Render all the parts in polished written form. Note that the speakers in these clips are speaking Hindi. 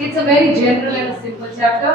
It's a very general and simple chapter.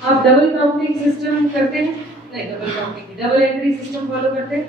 आप डबल काउंटिंग सिस्टम करते हैं? नहीं, double counting double entry system follow करते हैं?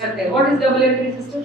करते हैं। What is double entry system?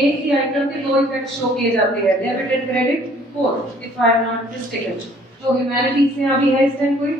एक ही आइटम के दो इफेक्ट शो किए जाते हैं, debit and credit both, if I am not mistaken. तो ह्यूमैनिटी से अभी है इस टाइम कोई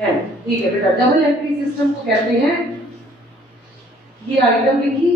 है? ठीक है बेटा, डबल एंट्री सिस्टम को कहते हैं, ये आइटम लिखी,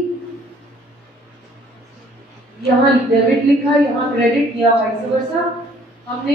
यहाँ डेबिट लिखा, यहाँ क्रेडिट, या वाइस वर्सा। हमने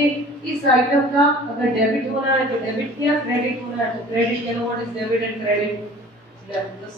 इस आइटम का अगर डेबिट होना है तो डेबिट किया, क्रेडिट होना है तो क्रेडिट किया। What is debit and credit?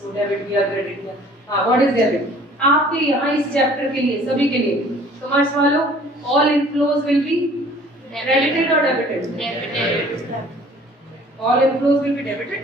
तो डेबिट किया, क्रेडिट किया। हाँ, व्हाट इज डेबिट? आपके यहाँ इस चैप्टर के लिए, सभी के लिए, कॉमर्स वालों, all inflows will be credited और debited? Debited. All inflows will be debited.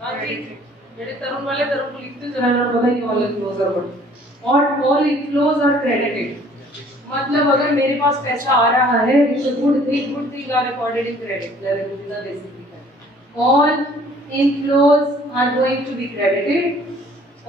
हाँ जी, मेरे तरुण वाले तरुण को लिखते जरा ना, पता ही ऑल इनफ्लोज और ऑल इनफ्लोज आर क्रेडिटेड। मतलब अगर मेरे पास पैसा आ रहा है, it's a good thing are recorded in credit. All inflows are going to be credited,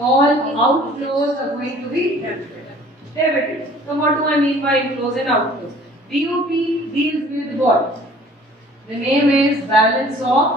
all outflows are going to be debited. So what do I mean by inflows and outflows? BOP deals with what? The name is balance of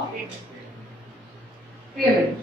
payment.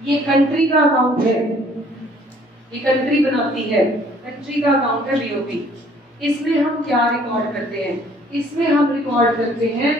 ये कंट्री का अकाउंट है, ये कंट्री बनाती है, कंट्री का अकाउंट है BOP। इसमें हम क्या रिकॉर्ड करते हैं? इसमें हम रिकॉर्ड करते हैं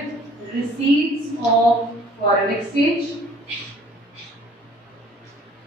receipts of foreign exchange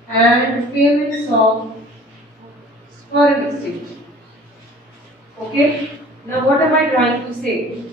and payments of foreign exchange. Okay, now what am I trying to say?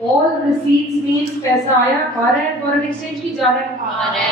All receipts means पैसा आया, आ रहा है, foreign exchange की जा रहा है,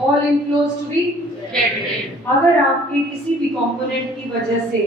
all inflows to be credited. अगर आपके किसी भी component की वजह से,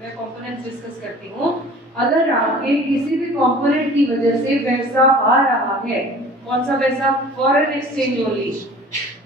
मैं components डिस्कस करती हूँ, अगर आपके किसी भी component की वजह से पैसा आ रहा है, कौन सा पैसा? foreign exchange only,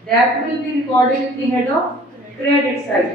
that will be recorded in the head of credit side.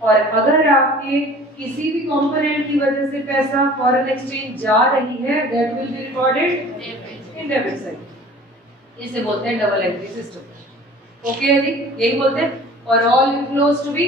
और अगर आपके किसी भी कंपोनेंट की वजह से पैसा फॉरेन एक्सचेंज जा रही है, that will be recorded in debit side. इसे बोलते हैं डबल एंट्री सिस्टम। ओके है जी, यही बोलते हैं। और all inflows to be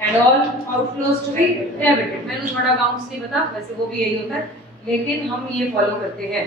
and all outflows to be debited. मैंने थोड़ा अकाउंट्स नहीं पता, वैसे वो भी यही होता है, लेकिन हम ये फॉलो करते हैं।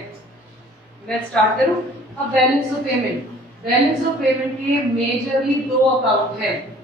मैं स्टार्ट करूं। अब balance of payment. Balance of payment के मेजरली दो अकाउंट हैं,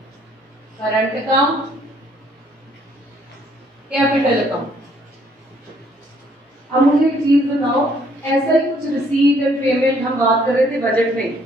करंट अकाउंट, कैपिटल अकाउंट। अब मुझे एक चीज बताओ, ऐसा ही कुछ रिसीट एंड पेमेंट हम बात कर रहे थे बजट में,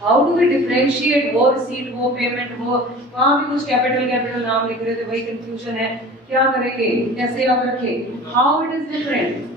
हाउ डू वी डिफरेंशिएट वो रिसीट वो पेमेंट वो, वहां भी कुछ कैपिटल नाम लिख रहे थे, वही कंफ्यूजन है, क्या करेंगे, कैसे याद रखें, हाउ इट इज डिफरेंट?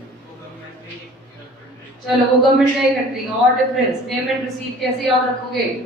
चलो वो गवर्नमेंट नहीं करती, और डिफरेंस पेमेंट रिसीट कैसे याद रखोगे?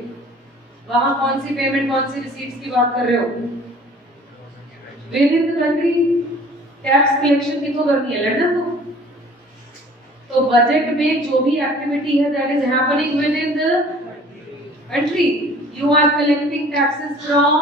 वहां कौन सी पेमेंट कौन सी रिसीट्स की बात कर रहे हो? With in the country tax collection किसको करनी है? लंदन को। तो बजट में जो भी एक्टिविटी है that is happening within the country, you are collecting taxes from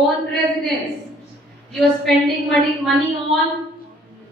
own residence, you are spending money on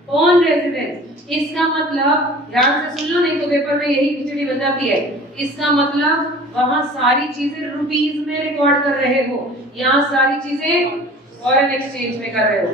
own residence. इसका मतलब ध्यान से सुन लो, नहीं तो पेपर में यही खिचड़ी बन जाती है। इसका मतलब वहां सारी चीजें रुपीस में रिकॉर्ड कर रहे हो, यहाँ सारी चीजें फॉरेन एक्सचेंज में कर रहे हो।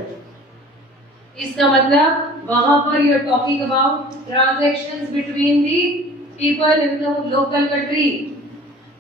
इसका मतलब वहां पर you are talking about transactions between the people in the local country,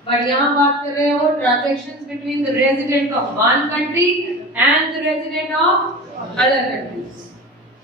but यहाँ बात कर रहे हो transactions between the resident of one country and the resident of other countries.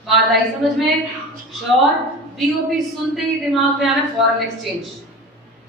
बात आई समझ में? श्योर? बीओपी सुनते ही दिमाग में आना फॉरेन एक्सचेंज,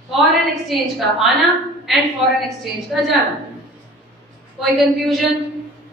फॉरेन एक्सचेंज का आना एंड फॉरेन एक्सचेंज का जाना। कोई confusion?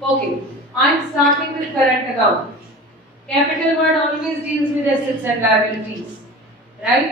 Okay, I am starting with current account. Capital word always deals with assets and liabilities, right?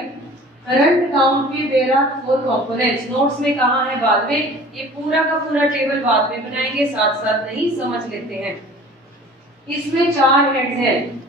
Current account के देयर आर 4 कंपोनेंट्स। नोट्स में कहा है बाद में, ये पूरा का पूरा टेबल बाद में बनाएंगे, साथ साथ नहीं, समझ लेते हैं। इसमें 4 हेड्स हैं,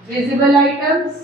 visible items,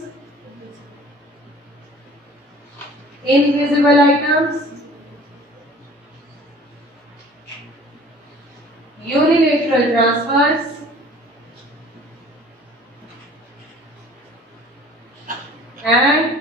invisible items, unilateral transfers and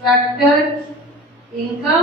factor income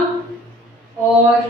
और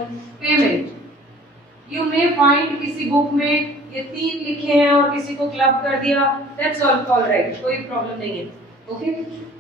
पेमेंट। यू मे फाइंड किसी बुक में ये 3 लिखे हैं और किसी को क्लब कर दिया, दैट्स ऑल राइट, कोई प्रॉब्लम नहीं है। Okay,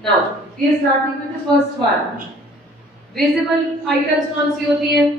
now we are starting with the first one. Visible items कौन सी होती हैं?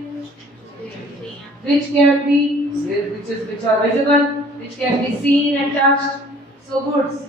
which are visible, which can be seen and touched. So goods.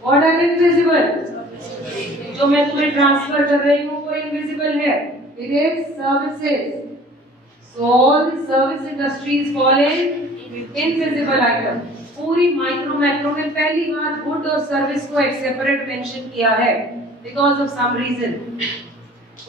What are invisible? जो मैं तुम्हें ट्रांसफर कर रही हूँ वो इनविजिबल है। It is services. So all the service industries fall in invisible item. पूरी माइक्रो मैक्रो में पहली बार गुड और सर्विस को एक सेपरेट मेंशन किया है because of some reason.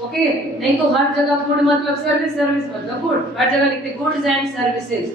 Okay नहीं तो हर जगह गुड मतलब सर्विस, सर्विस मतलब गुड, हर जगह लिखते गुड्स एंड सर्विसेज,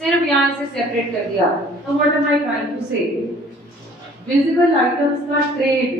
सिर्फ यहाँ से सेपरेट कर दिया। तो what am I trying to say, visible items का ट्रेड,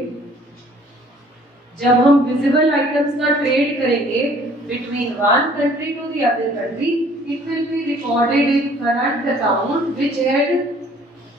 जब हम विजिबल आइटम्स का ट्रेड करेंगे between one country to the other country, it will be recorded in current account which had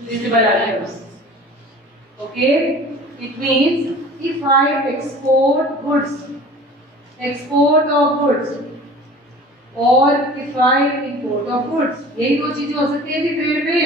visible items. Okay, it means if I export goods, export of goods और if I import of goods, यही दो चीजें हो सकती है ट्रेड में।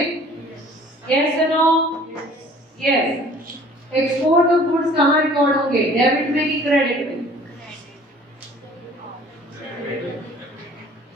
yes or no? yes। export of goods कहाँ रिकॉर्ड होंगे, डेबिट में कि क्रेडिट में?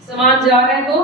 सामान जा रहा है तो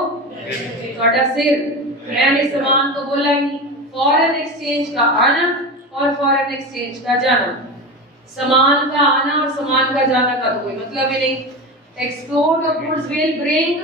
ਤੁਹਾਡਾ सिर, मैंने सामान तो बोला ही नहीं। फॉरेन एक्सचेंज का आना और फॉरेन एक्सचेंज का जाना, सामान का आना और सामान का जाना का तो कोई मतलब ही नहीं। Export of goods will bring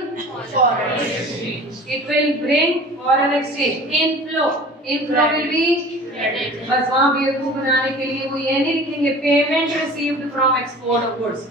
foreign exchange, it will bring foreign exchange. Inflow, inflow will be credit. बस वहां बेवकूफ बनाने के लिए वो ये नहीं लिखेंगे payment received from export of goods,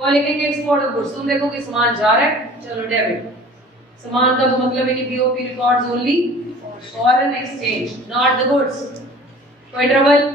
वो लिखेंगे एक्सपोर्ट ऑफ गुड्स। तुम देखो कि सामान जा रहा है, चलो डेबिट। सामान का तो मतलब ही नहीं, POP records only foreign exchange, not the goods. कोई trouble?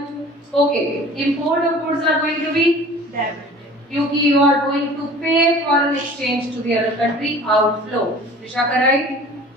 Okay, import of goods are going to be debit, क्योंकि you are going to pay foreign exchange to the other country, outflow। दिशा कराई?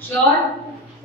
Sure?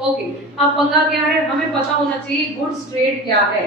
Okay। अब पंगा क्या है, हमें पता होना चाहिए goods trade क्या है।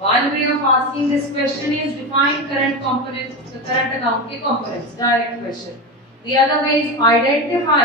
One way of asking this question is define current components, the current account के components, direct question। The other way is identify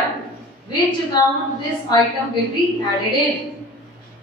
which account this item will be added in,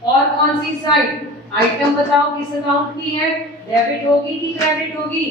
और कौन सी साइड। आइटम बताओ किस अकाउंट की है, डेबिट होगी कि क्रेडिट होगी।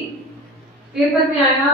पेपर में आया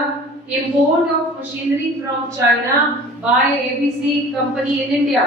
import of machinery from China by ABC company in India.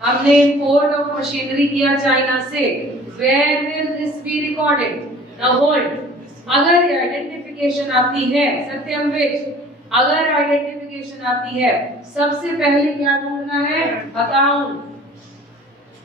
हमने इंपोर्ट ऑफ मशीनरी किया चाइना से, where will this be recorded? Now hold, अगर आइडेंटिफिकेशन आती है, सत्यम विच, अगर आइडेंटिफिकेशन आती है सबसे पहले क्या ढूंढना है? अकाउंट।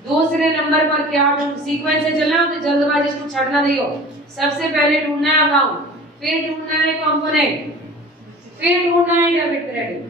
दूसरे नंबर पर क्या ढूंढ, सीक्वेंस से चलना हो तो जल्दबाजी को छड़ना नहीं हो। सबसे पहले ढूंढना है अकाउंट, फिर ढूंढना है कंपोनेंट, फिर ढूंढना है डेबिट क्रेडिट।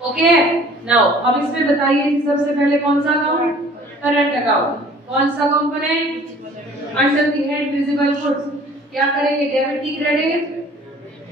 ओके, नाउ अब इसमें बताइए कि सबसे पहले कौन सा अकाउंट? Current account. कौन सा component? Under the head visible goods. क्या करेंगे, डेबिट की क्रेडिट?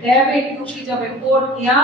डेबिट, क्योंकि जब इंपोर्ट किया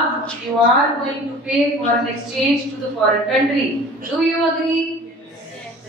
you are going to pay foreign exchange to the foreign country. Do you agree?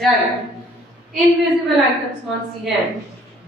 Right. Invisible items कौन सी हैं?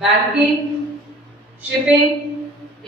Banking, shipping,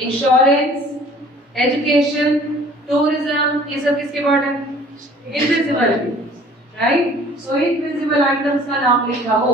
insurance, education, tourism, ये सब किसके पार्ट है? Invisible, right. So invisible items का नाम लिखा हो।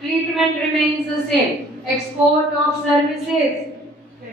Treatment remains the same. Export of services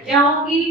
क्या होगी?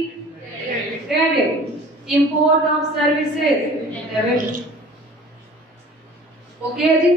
Credit. Import of services debit. Okay जी,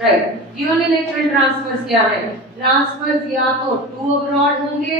राइट। यूनिलैटरल ट्रांसफर्स क्या है? ट्रांसफर्स या तो टू अब्रॉड होंगे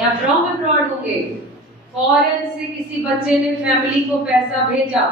या फ्रॉम अब्रॉड होंगे। फॉरेन से किसी बच्चे ने फैमिली को पैसा भेजा,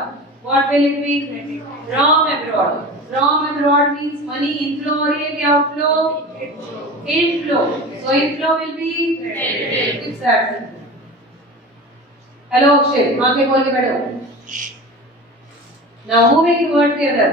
what will it be? From abroad. From abroad means money inflow हो रही है क्या outflow? Inflow. So inflow will be credit. Hello Akshay, आंखें खोल के बैठो। Now moving towards the other,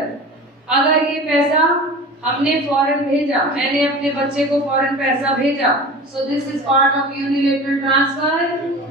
अगर ये पैसा हमने फॉरेन भेजा, मैंने अपने बच्चे को फॉरेन पैसा भेजा, so this is part of unilateral transfer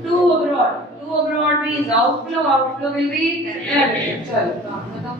to abroad. To abroad means outflow, outflow will be debit. चलो काम खत्म।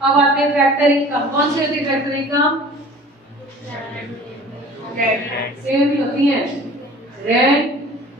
अब आते हैं फैक्टर इनकम। कौन सी होती है फैक्टर इनकम? सेम ही होती है, रेंट,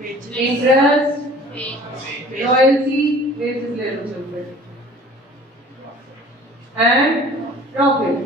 इंटरेस्ट, रॉयल्टी वेजेस ले लो चलो बेटा, एंड प्रॉफिट।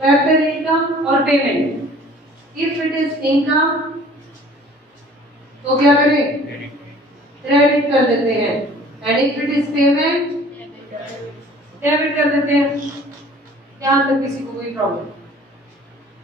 फैक्टर इनकम और payment. If it is income तो क्या करें, क्रेडिट कर देते हैं, and if it is payment debit कर देते हैं। यहाँ तक किसी को कोई problem?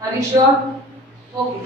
Are you sure? Okay,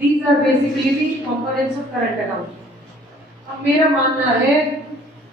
these are basically the components of current account. अब मेरा मानना है,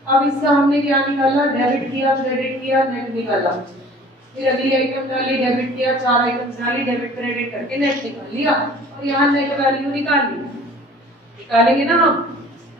अब इसका हमने क्या निकाला, डेबिट किया, क्रेडिट किया, नेट निकाला, फिर अगली आइटम डाली, डेबिट किया, 4 आइटम्स डाली, डेबिट क्रेडिट करके नेट निकाल लिया, और यहाँ नेट वैल्यू निकाल ली। निकालेंगे ना हम।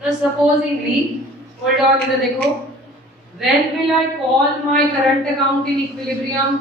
Now supposingly, hold on, इधर देखो, when will I call my current account in equilibrium?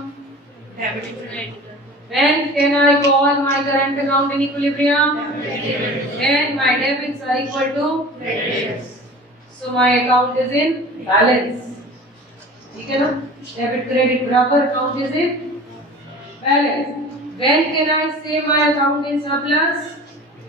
When can I call my current account in equilibrium? When my debits are equal to credits. So my account is in balance. ठीक है ना? Debit credit बराबर account is in balance. When can I say my account in surplus?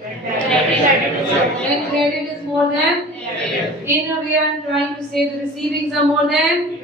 When credit is more than debit. In a way, I am trying to say the receivings are more than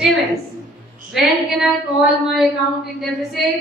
payments. When can I call my account in deficit?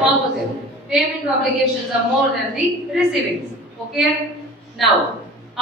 Opposite. Payment obligations are more than the receivings. Okay? Now,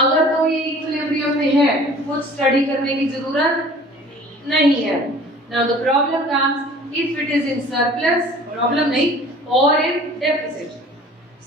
अगर तो ये इक्विलिब्रियम में है, कुछ स्टडी करने की जरूरत नहीं है। Now the problem comes if it is in surplus, problem नहीं, or in deficit.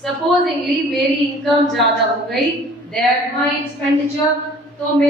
Supposingly मेरी इनकम ज्यादा हो गई, that my expenditure, तो मैं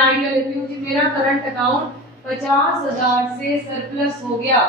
आइडिया लेती हूँ कि मेरा करंट अकाउंट 50,000 से सरप्लस हो गया,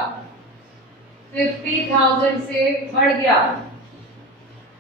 50,000 से बढ़ गया।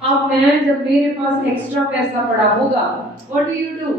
अब मैं, जब मेरे पास एक्स्ट्रा पैसा पड़ा होगा, what do you do?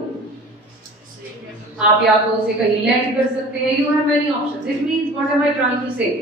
आप या तो उसे कहीं लैंड कर सकते हैं, you have many options. It means what am I trying to say?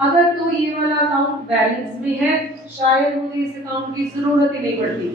अगर तो ये वाला अकाउंट बैलेंस में है, शायद मुझे इस अकाउंट की जरूरत ही नहीं पड़ती।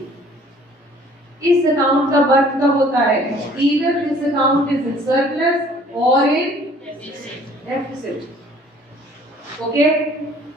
इस अकाउंट का वर्क कब होता है? Either this account is in surplus or in deficit. Okay?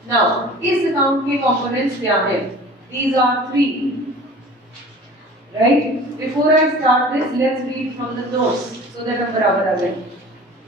Now, इस अकाउंट के कंपोनेंट्स क्या हैं? These are 3. Right? Before I start this, let's read from the notes so that हम बराबर आ जाए।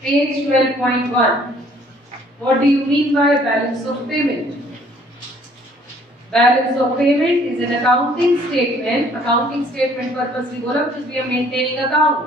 Page 12.1. What do you mean by balance of payment? Balance of payment is an accounting statement. Accounting statement purposely बोला because we are maintaining account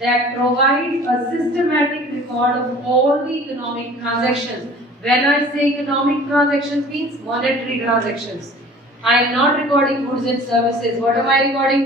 that provides a systematic record of all the economic transactions. When I say economic transactions means monetary transactions. I am not recording goods and services. What am I recording?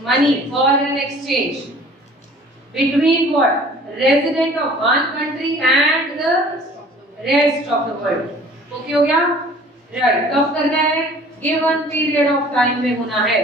Money, foreign exchange. Between what? Resident of one country and the rest of the world. Okay हो गया? Right. कब करना है? Given period of time में होना है।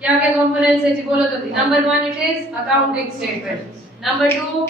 क्या क्या components है जी बोलो तो? Number 1 it is accounting statement. Number 2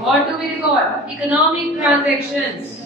what do we record? Economic transactions.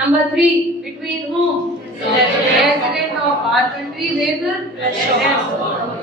Number 3 between whom? Resident of our country with rest.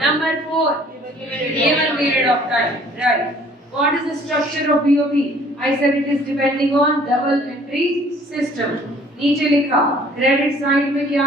Number 4 given period of time. Right. What is the structure of BOP? I said it is depending on double entry system. नीचे लिखा क्रेडिट साइड में क्या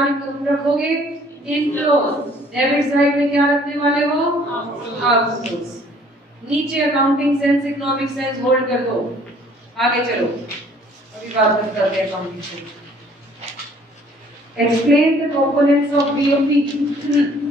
रखोगे? इनफ्लोज। डेबिट साइड में क्या रखने वाले हो? आउटफ्लोज। नीचे accounting sense, economic sense hold कर दो। आगे चलो, अभी बात करते हैं accounting sense. Explain the components of BOP.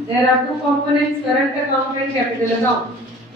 There are 2 components, current account and capital account.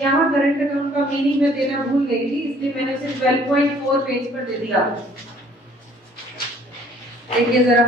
यहाँ करंट अकाउंट का मीनिंग मैं देना भूल गई थी, इसलिए मैंने सिर्फ 12.4 पेज पर दे दिया। देखिए जरा,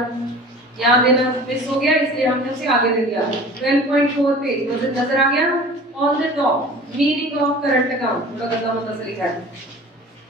यहाँ देना मिस हो गया, इसलिए हमने उसे आगे दे दिया। 12.4 पेज नजर आ गया? On the top meaning of current account थोड़ा गंदा मंदा से लिखा है।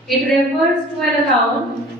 It refers to an account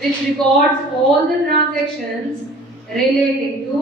which records all the transactions relating to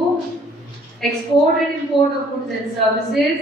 export and import of goods and services,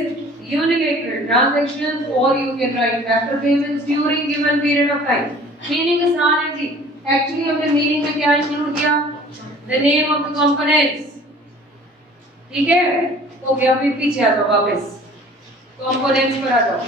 unilateral transactions, or you can write factor payments during given period of time. Meaning आसान है जी। Actually हमने meaning में क्या include किया? The name of the components. ठीक है? ओके, अभी पीछे आ जाओ वापस, components पर आ जाओ।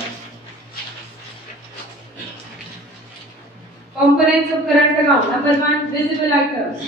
Components of current account. Number 1 visible items.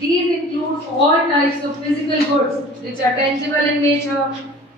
These includes all types of physical goods which are tangible in nature,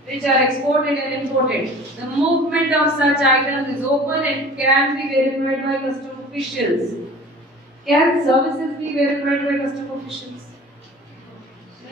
which are exported and imported. The movement of such items is open and can be verified by custom officials. Can services be verified by custom officials?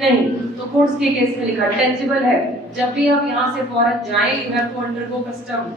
नहीं, तो गुड्स के केस में लिखा टेंजिबल है. जब भी आप यहाँ से फॉरेन जाएं, you have to undergo custom.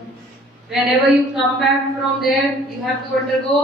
Whenever you come back from there, you have to undergo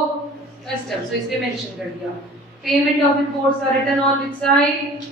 custom. So इसलिए mention कर दिया. Payment of imports are written on which side?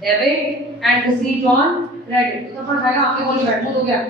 Debit and receipt on credit. तो समझ आएगा? आपके बोल बैठ हो गया.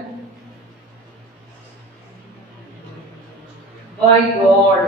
By God.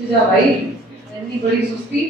जा भाई, इतनी बड़ी सुस्ती.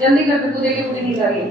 जल्दी कर तू देखे मुझे नहीं आ रही है.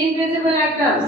Invisible items.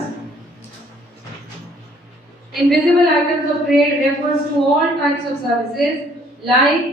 Invisible items of trade refers to all types of services like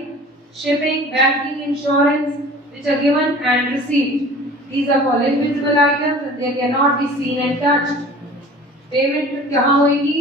shipping, banking, insurance, which are given and received. These are called invisible items and they cannot be seen and touched. Payment कहाँ होगी?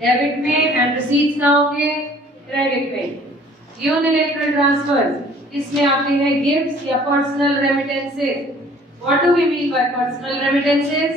Debit में and receipts ना होंगे credit में. Unilateral transfers. इसमें आते हैं gifts या personal remittances. What do we mean by personal remittances?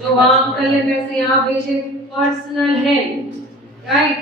जो वहाँ अंकल ने पैसे यहाँ भेजे, personal help, right?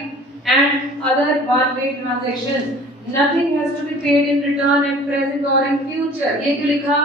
And other one-way transactions. Nothing has to be paid in return at present or in future. ये क्यों लिखा?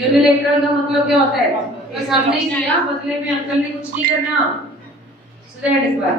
Unilateral का मतलब क्या होता है? बस हमने ही किया, बदले में अंकल ने कुछ नहीं करना. So that is why.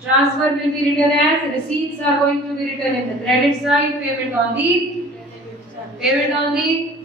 Transfer will be written as receipts are going to be written in the credit side, payment on the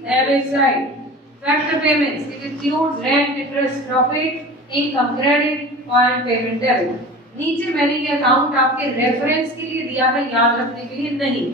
debit side. Factor payments, it includes rent, interest, profit, income credit and payment debit. नीचे मैंने ये अकाउंट आपके रेफरेंस के लिए दिया है, याद रखने के लिए नहीं.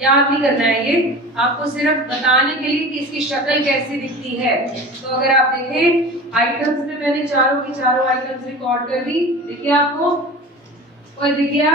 याद नहीं करना है, ये आपको सिर्फ बताने के लिए कि इसकी शक्ल कैसी दिखती है. तो अगर आप देखें आइटम्स में मैंने चारों की चारों आइटम्स रिकॉर्ड कर दी. देखिए आपको कोई दिख गया?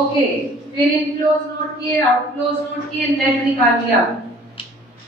ओके. फिर इनफ्लोज नोट किए, आउटफ्लोज नोट किए, नेट निकाल लिया.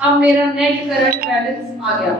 अब मेरा नेट करंट बैलेंस आ गया.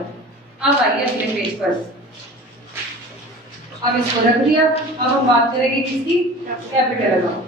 अब आइए अगले पेज पर. अब इसको रख दिया. अब हम बात करेंगे किसकी? Capital account.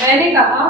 मैंने कहा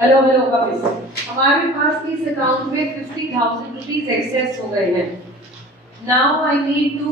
हेलो वापस. हमारे पास इस अकाउंट में 50,000 रुपीज एक्सेस हो गए हैं. Now I need to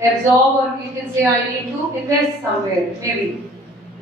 absorb और you can say I need to invest somewhere. Maybe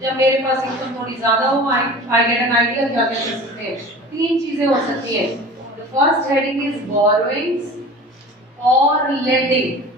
जब मेरे पास इनकम थोड़ी ज्यादा हो, आई गेट एन आइडिया क्या कर सकते हैं. 3 चीजें हो सकती हैं. The first heading is borrowings और lending.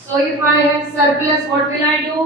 So if I have surplus, what will I do?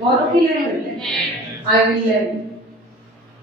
Borrow की lend. I will lend.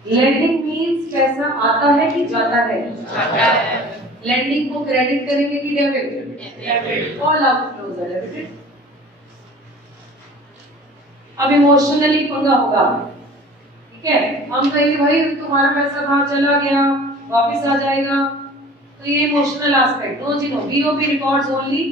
Lending means पैसा आता है कि जाता है? Lending को क्रेडिट करेंगे कि debit? All outflows are debited. अब इमोशनली पंगा होगा. ठीक है, हम कहेंगे भाई तुम्हारा पैसा बाहर चला गया, वापस आ जाएगा. तो ये इमोशनल एस्पेक्ट. नो जी no. BOP records only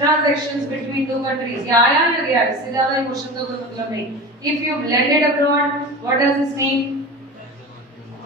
transactions between two countries. या आया ना गया, इससे ज्यादा इमोशन का कोई मतलब नहीं. If you've lended abroad, what does this mean?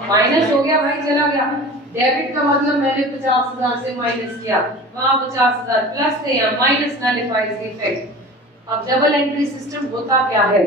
Minus हो गया भाई, चला गया. डेबिट का मतलब मैंने 50,000 से माइनस किया, वहाँ 50,000 प्लस थे या माइनस नलिफाइज द इफेक्ट. अब डबल एंट्री सिस्टम होता क्या है?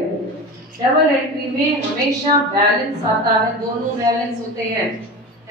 डबल एंट्री में हमेशा बैलेंस आता है, दोनों बैलेंस होते हैं.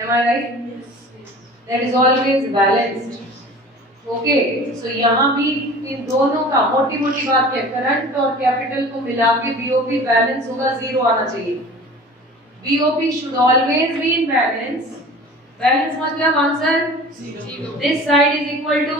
Am I right? That is always balanced. Okay. So यहाँ भी इन दोनों का मोटी बात है, करंट और कैपिटल को मिला के बीओपी बैलेंस होगा, 0 आना चाहिए. BOP should always be in balance. Balance मतलब answer this side is equal to,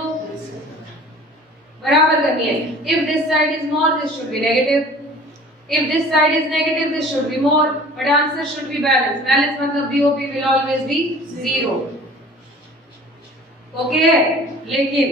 बराबर करनी है. If this side is more, this should be negative. If this side is negative, this should be more, but answer should be balance. Balance मतलब BOP will always be 0. Okay. लेकिन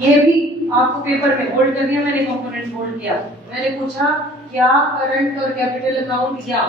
ये भी आपको पेपर में होल्ड कर दिया, मैंने कंपोनेंट होल्ड किया. मैंने पूछा क्या करंट और कैपिटल अकाउंट क्या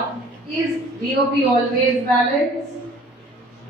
is BOP always balance?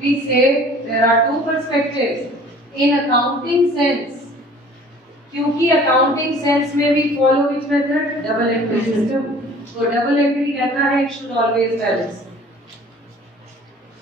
We say there are 2 perspectives in accounting sense. क्योंकि अकाउंटिंग सेंस में भी follow which method? Double entry system. तो डबल एंट्री कहता है it should always balance,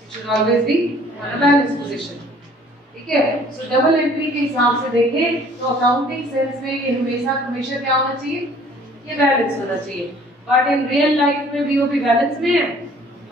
it should always be on a balance position. ठीक ठीक है। सो डबल एंट्री के हिसाब से देखें तो अकाउंटिंग सेंस में ये हमेशा हमेशा क्या होना चाहिए, ये बैलेंस होना चाहिए। बट इन रियल लाइफ में बीओपी बैलेंस में है,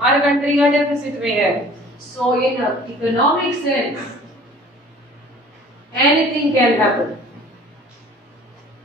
हर कंट्री का डेफिसिट में है। So in economic sense anything can happen.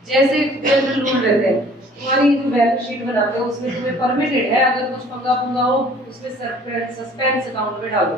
जैसे जनरल रूल रहते हैं, तुम्हारी जो बैलेंस शीट बनाते हो उसमें तुम्हें परमिटेड है अगर कुछ पंगा पुंगा हो उसमें सस्पेंस अकाउंट में डालो।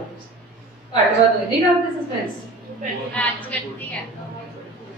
काटवा तो नहीं डालते सस्पेंस, मैच करती है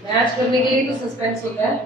मैच करने के लिए तो सस्पेंस होता है,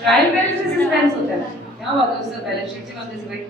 ट्रायल बैलेंस में सस्पेंस होता है। क्या बात है, उससे बैलेंस शीट से बात से भाई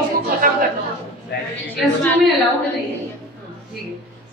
उसको खत्म कर दो। प्लस 2 में अलाउड नहीं है। ठीक है,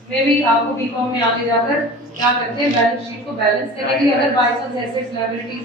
मे भी आपको बीकॉम में आगे जाकर क्या करते हैं, बैलेंस शीट को बैलेंस करने के लिए अगर बाय चांस एसेट्स लायबिलिटीज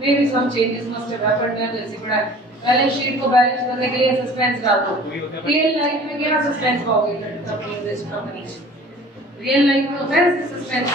मे भी some changes must have happened there, जैसे पड़ा है बैलेंस शीट को बैलेंस करने के लिए सस्पेंस डाल दो। रियल लाइफ में क्या सस्पेंस पाओगे कंपनी, रियल लाइफ में होता है सस्पेंस,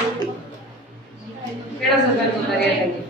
केड़ा सस्पेंस होता है रियल लाइफ में?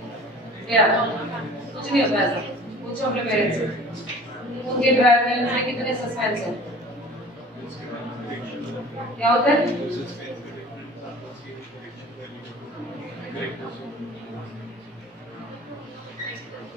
क्या कुछ नहीं होता ऐसा, पूछो अपने पेरेंट्स से उनके ट्रायल बैलेंस में कितने सस्पेंस है, क्या होता है?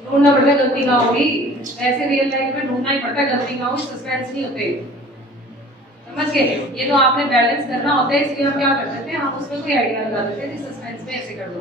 ढूंढना पड़ता है गलती कहाँ होगी, ऐसे रियल लाइफ में ढूंढना ही पड़ता है गलती कहाँ होगी, सस्पेंस नहीं होते। समझ गए? ये तो आपने बैलेंस करना होता है, इसलिए हम क्या कर देते हैं, हम उसमें कोई आइडिया लगा देते हैं कि सस्पेंस में ऐसे कर दो।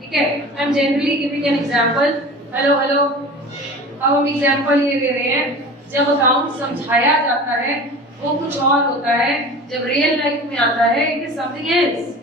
ठीक है, I am generally giving an example. Hello hello, अब हम एग्जांपल ये ले रहे हैं, जब अकाउंट समझाया जाता है वो कुछ और होता है, जब रियल लाइफ में आता है इट इज समथिंग एल्स।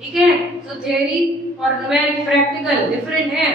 ठीक है, तो थ्योरी और प्रैक्टिकल डिफरेंट है।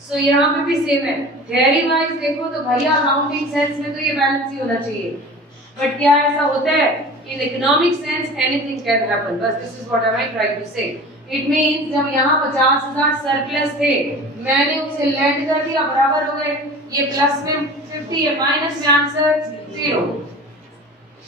सो यहाँ पे भी सेम है, थ्योरी वाइज देखो तो भैया अकाउंटिंग सेंस में तो ये बैलेंस ही होना चाहिए, बट क्या ऐसा होता है in economic sense anything can happen. बस this is what I am trying to say. It means जब यहाँ 50,000 सरप्लस थे, मैंने उसे लेंड कर दिया, बराबर हो गए, ये प्लस में 50 है, माइनस में answer 0।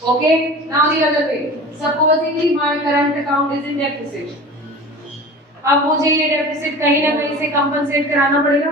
Okay, now the other way, supposedly my current account is in deficit. अब मुझे ये डेफिसिट कहीं ना कहीं से कंपनसेट कराना पड़ेगा।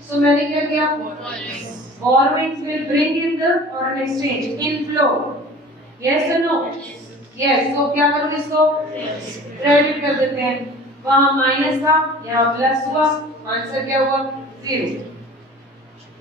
सो मैंने क्या किया, borrowings will bring in the foreign exchange inflow, yes or no? yes, तो क्या करूँ, इसको क्रेडिट कर देते हैं, वहाँ माइनस था यहाँ प्लस हुआ, आंसर क्या हुआ 0।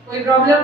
कोई प्रॉब्लम?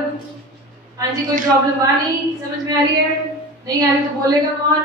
हाँ जी, कोई प्रॉब्लम आ नहीं, समझ में आ रही है? नहीं आ रही तो बोलेगा कौन?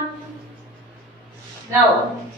नाउ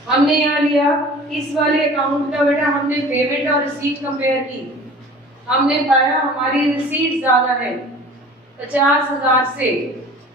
हमने यहाँ लिया इस वाले अकाउंट का, बेटा हमने पेमेंट और रिसीट कंपेयर की, हमने पाया हमारी रिसीट ज्यादा है 50,000 से,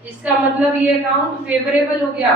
इसका मतलब ये अकाउंट फेवरेबल हो गया।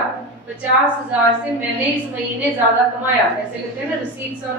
50,000 से मैंने इस महीने ज्यादा कमाया, ऐसे लिखते हैं ना, रिसीट्स और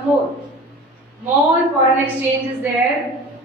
more foreign exchange is there,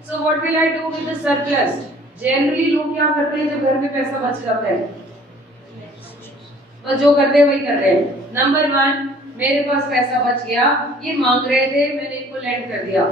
so what will I do with the surplus. Generally लोग क्या करते हैं, जब घर में पैसा बच जाता है बस जो करते हैं वही कर रहे हैं। नंबर 1, मेरे पास पैसा बच गया, ये मांग रहे थे, मैंने इनको लेंड कर दिया।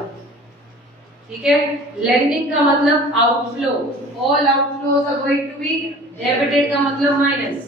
ठीक है, लेंडिंग का मतलब outflow, all outflows are going to be debited का मतलब माइनस।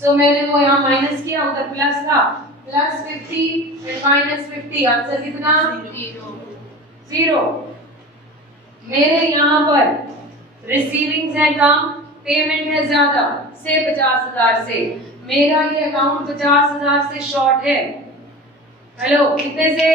सो मैंने वो यहाँ माइनस किया, उधर प्लस था, प्लस 50 एंड माइनस 50, आंसर कितना 0। मेरे यहाँ पर रिसीविंग्स है कम, पेमेंट है ज्यादा से 50,000 से, मेरा ये अकाउंट 50,000 से शॉर्ट है। हेलो, कितने से?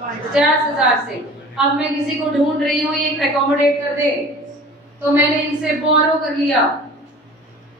50,000 से। अब मैं किसी को ढूंढ रही हूँ ये एकोमोडेट कर दे, तो मैंने इनसे बोरो कर लिया।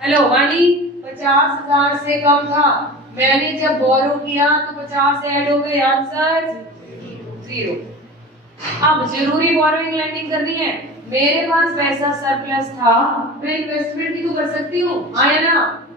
हेलो वानी, 50,000 से कम था, मैंने जब बोरो किया तो 50 ऐड हो गए, आंसर 0। अब जरूरी बोरोइंग लेंडिंग करनी है, मेरे पास पैसा सरप्लस था, मैं इन्वेस्टमेंट भी तो कर सकती हूँ, हाँ या ना?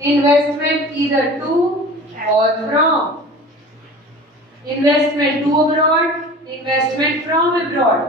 इन्वेस्टमेंट ईदर टू और from, investment to abroad, investment from abroad.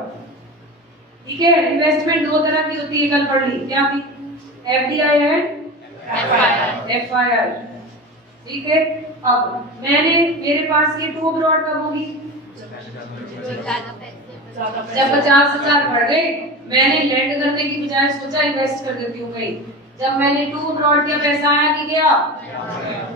ठीक है, इन्वेस्टमेंट दो तरह की होती है, कल पढ़ ली, क्या थी? FDI and FIR. ठीक है, अब मेरे पास ये टू अब्रॉड कब होगी? जब 50,000 बढ़ गए, मैंने लेंड करने की बजाय सोचा इन्वेस्ट कर देती हूँ कहीं। जब मैंने टू अब्रॉड किया, पैसा आया कि गया?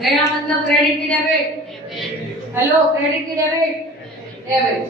गया मतलब क्रेडिट की डेबिट। हेलो, क्रेडिट की डेबिट, डेबिट।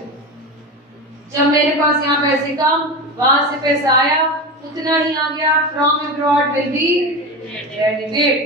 जब मेरे पास यहाँ पैसे कम, वहां से पैसा आया, उतना ही आ गया, from abroad will be credited.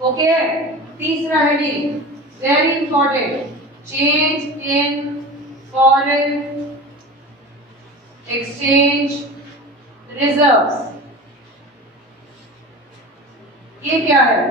Okay, तीसरा heading very important, change in foreign exchange reserves. ये क्या है?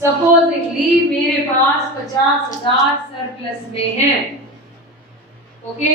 सपोजिटली मेरे पास 50,000 सरप्लस में है। ओके,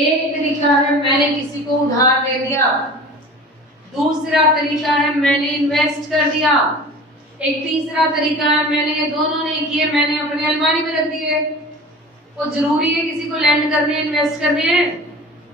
एक तरीका है मैंने किसी को उधार दे दिया, दूसरा तरीका है मैंने इन्वेस्ट कर दिया, एक तीसरा तरीका है मैंने ये दोनों नहीं किए, मैंने अपने अलमारी में रख दिए। वो जरूरी है किसी को लैंड करने, इन्वेस्ट करने हैं?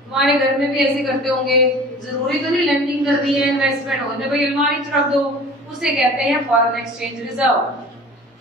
हमारे घर में भी ऐसे करते होंगे, जरूरी तो नहीं लैंडिंग करनी है, इन्वेस्टमेंट होने भाई अलमारी में रख दो, उसे कहते हैं फॉरेन एक्सचेंज रिजर्व।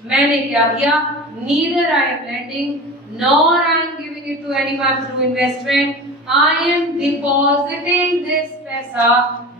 मैंने क्या किया? Neither I am landing nor I am giving it to anyone through investment, I am depositing this पैसा,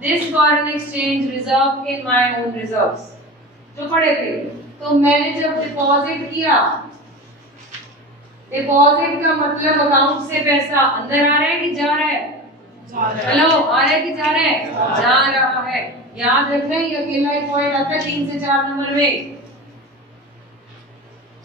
this foreign exchange reserve in my own reserves. जो पढ़े थे, तो मैंने जब डिपॉजिट किया, डिपॉजिट का मतलब अकाउंट से पैसा अंदर आ रहा है कि जा रहा है? हेलो, आ रहा है कि जा रहा है? जा रहा है। याद रखना, ये अकेला ही पॉइंट आता है 3 से 4 नंबर में।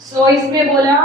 सो इसमें बोला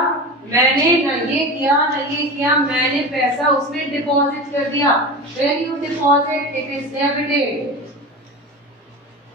मैंने ना ये किया ना ये किया, मैंने पैसा उसमें डिपॉजिट कर दिया। When you deposit it is debited.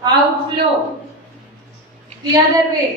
Outflow the other way,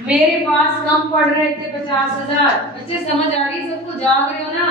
मेरे पास कम पड़ रहे थे 50,000। बच्चे समझ आ रही, सबको जाग रहे हो ना?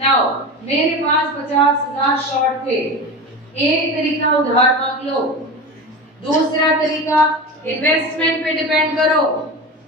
नाउ मेरे पास 50,000 शॉर्ट थे। एक तरीका उधार मांग लो, दूसरा तरीका इन्वेस्टमेंट पे डिपेंड करो,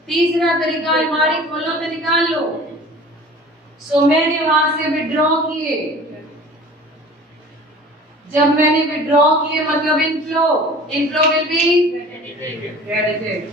तीसरा तरीका अलमारी खोलो तो निकाल लो। सो मैंने वहां से विड्रॉ किए। जब मैंने विड्रॉ किए मतलब inflow, inflow will be credited.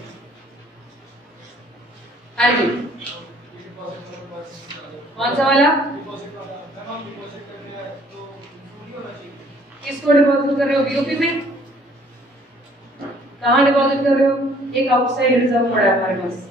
आगे कौन सा वाला? किसको डिपॉजिट कर रहे हो? बीओपी में? कहाँ डिपॉजिट कर रहे हो? एक आउटसाइड रिजर्व पड़ा है हमारे पास,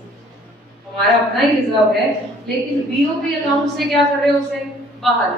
हमारा अपना ही रिजर्व है, लेकिन बीओपी अकाउंट से क्या कर रहे हो? उसे बाहर।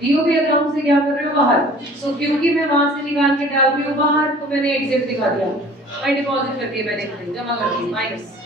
बीओपी अकाउंट से क्या कर रहे हो? बाहर। सो क्योंकि मैं वहां से निकाल के डाल रही हूँ बाहर, तो मैंने एग्जिट दिखा दिया, मैं डिपॉजिट कर दिया, मैंने जमा कर दी, माइनस।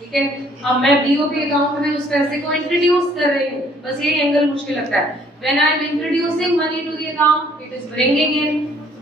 ठीक है, अब मैं बीओपी अकाउंट में उस पैसे को इंट्रोड्यूस कर रही हूँ, बस ये एंगल मुश्किल लगता है। When I am introducing money to the account, it is bringing in,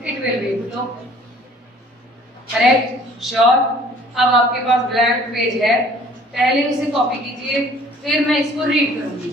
it will be flow. Correct? Sure? अब आपके पास ब्लैंक पेज है, पहले उसे कॉपी कीजिए, फिर मैं इसको रीड करूंगी।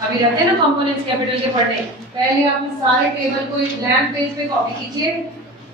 अभी रहते हैं ना कंपोनेंट्स कैपिटल के पढ़ने, पहले आप सारे टेबल को एक ब्लैंक पेज पे कॉपी कीजिए।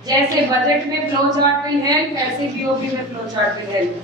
जैसे बजट में फ्लो चार्ट विल हेल्प, ऐसे बीओपी में फ्लो चार्ट विल हेल्प।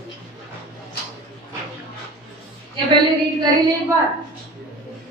ये पहले रीड कर ही लें एक बार,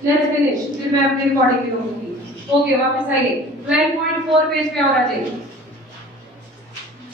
लेट्स फिनिश, फिर मैं अपनी रिकॉर्डिंग भी रोकूंगी। ओके, वापस आइए 12.4 पेज पे और आ जाइए।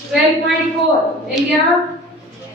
12.4 मिल गया?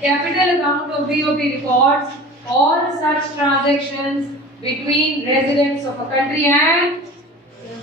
Capital account of BOP records all such transactions between residents of a country and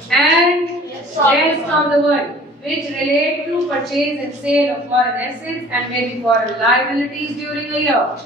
rest of the world which relate to purchase and sale of foreign assets and maybe foreign liabilities during a year.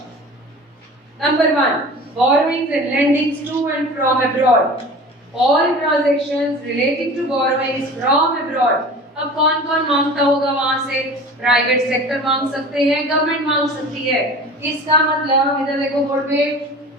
Number 1, borrowings and lendings to and from abroad. All transactions relating to borrowings from abroad. अब कौन कौन मांगता होगा वहां से? प्राइवेट सेक्टर मांग सकते हैं, गवर्नमेंट मांग सकती है। इसका मतलब इधर देखो बोर्ड पे,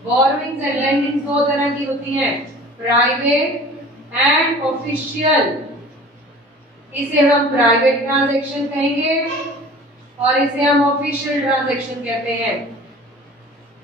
बोरोइंग्स एंड लेंडिंग्स दो तरह की होती हैं, प्राइवेट एंड ऑफिशियल। इसे हम प्राइवेट ट्रांजैक्शन कहेंगे और इसे हम ऑफिशियल ट्रांजैक्शन कहते हैं।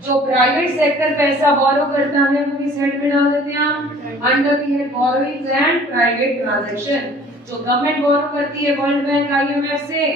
जो प्राइवेट सेक्टर पैसा बोरो करता है वो किस हेड में डाल देते हैं हम? Under the head borrowings and private transaction. जो गवर्नमेंट बोरो करती है वर्ल्ड बैंक आईएमएफ से,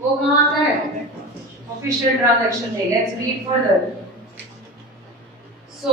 वो कहां आता है? ऑफिशियल ट्रांजैक्शन में। Let's read further. So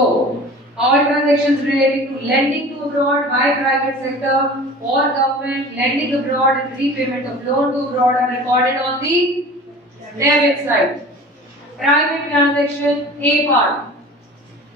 all transactions relating to lending to abroad by private sector or government lending abroad and repayment of loan to abroad are recorded on the debit side. Private transaction A part.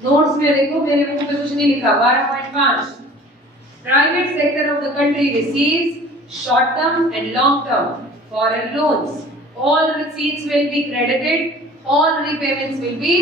Notes में देखो मेरे मुंह पे कुछ नहीं लिखा। 12.5 Private sector of the country receives short term and long term foreign loans. All receipts will be credited, all repayments will be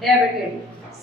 debited.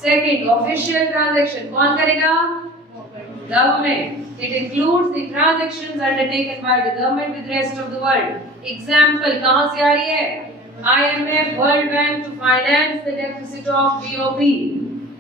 Second, official transaction कौन करेगा? Government. It includes the transactions undertaken by the government with the rest of the world. Example कहाँ से आ रही है? IMF, World Bank to finance the deficit of BOP.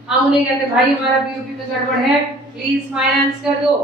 हम उन्हें कहते भाई हमारा BOP में गड़बड़ है, प्लीज फाइनेंस कर दो।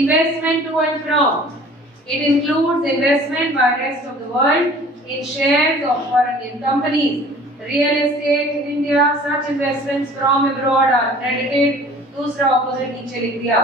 Investment to and from. It includes investment by rest of the world in shares of foreign companies. Real estate in India, such investments from abroad are credited. दूसरा ऑपोजिट नीचे लिख दिया।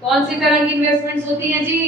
कौन सी तरह की इन्वेस्टमेंट्स होती हैं जी?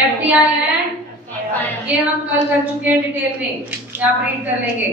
FDI एंड ये हम कल कर चुके हैं डिटेल में, आप रीड कर लेंगे।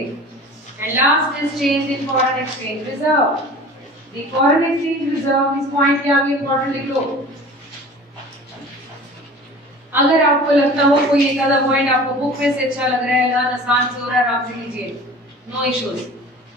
And last is change in foreign exchange reserve. The foreign exchange reserve, इस पॉइंट के आगे इंपॉर्टेंट लिख लो। अगर आपको लगता हो कोई एक आधा पॉइंट आपको बुक में से अच्छा लग रहा है, लर्न आसान से हो रहा है, आप से लीजिए, नो इश्यूज,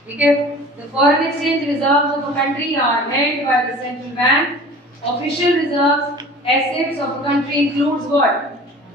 ठीक है। The foreign exchange reserves of a country are held by the central bank. Official reserves, assets of a country includes what?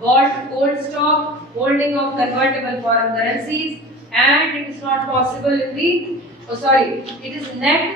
Gold stock, holding of convertible foreign currencies, and it is not possible in the, it is net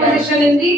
position in the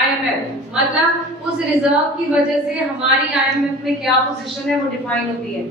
IMF. मतलब उस रिजर्व की वजह से हमारी IMF में क्या पोजीशन है वो डिफाइन होती है।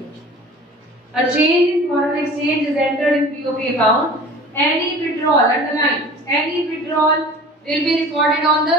A change in foreign exchange is entered in POP account. Any withdrawal, underline, any withdrawal will be recorded on the,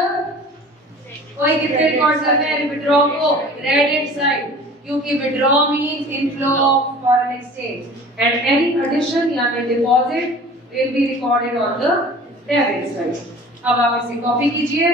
कोई कितने रिकॉर्ड करते हैं withdraw को? Credit side, क्योंकि withdraw means inflow of foreign exchange, and any addition यानी deposit will be recorded on the debit side. अब आप इसे कॉपी कीजिए,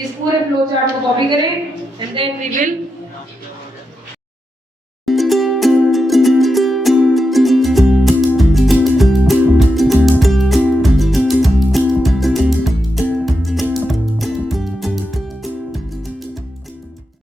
इस पूरे फ्लो चार्ट को कॉपी करें, and then we will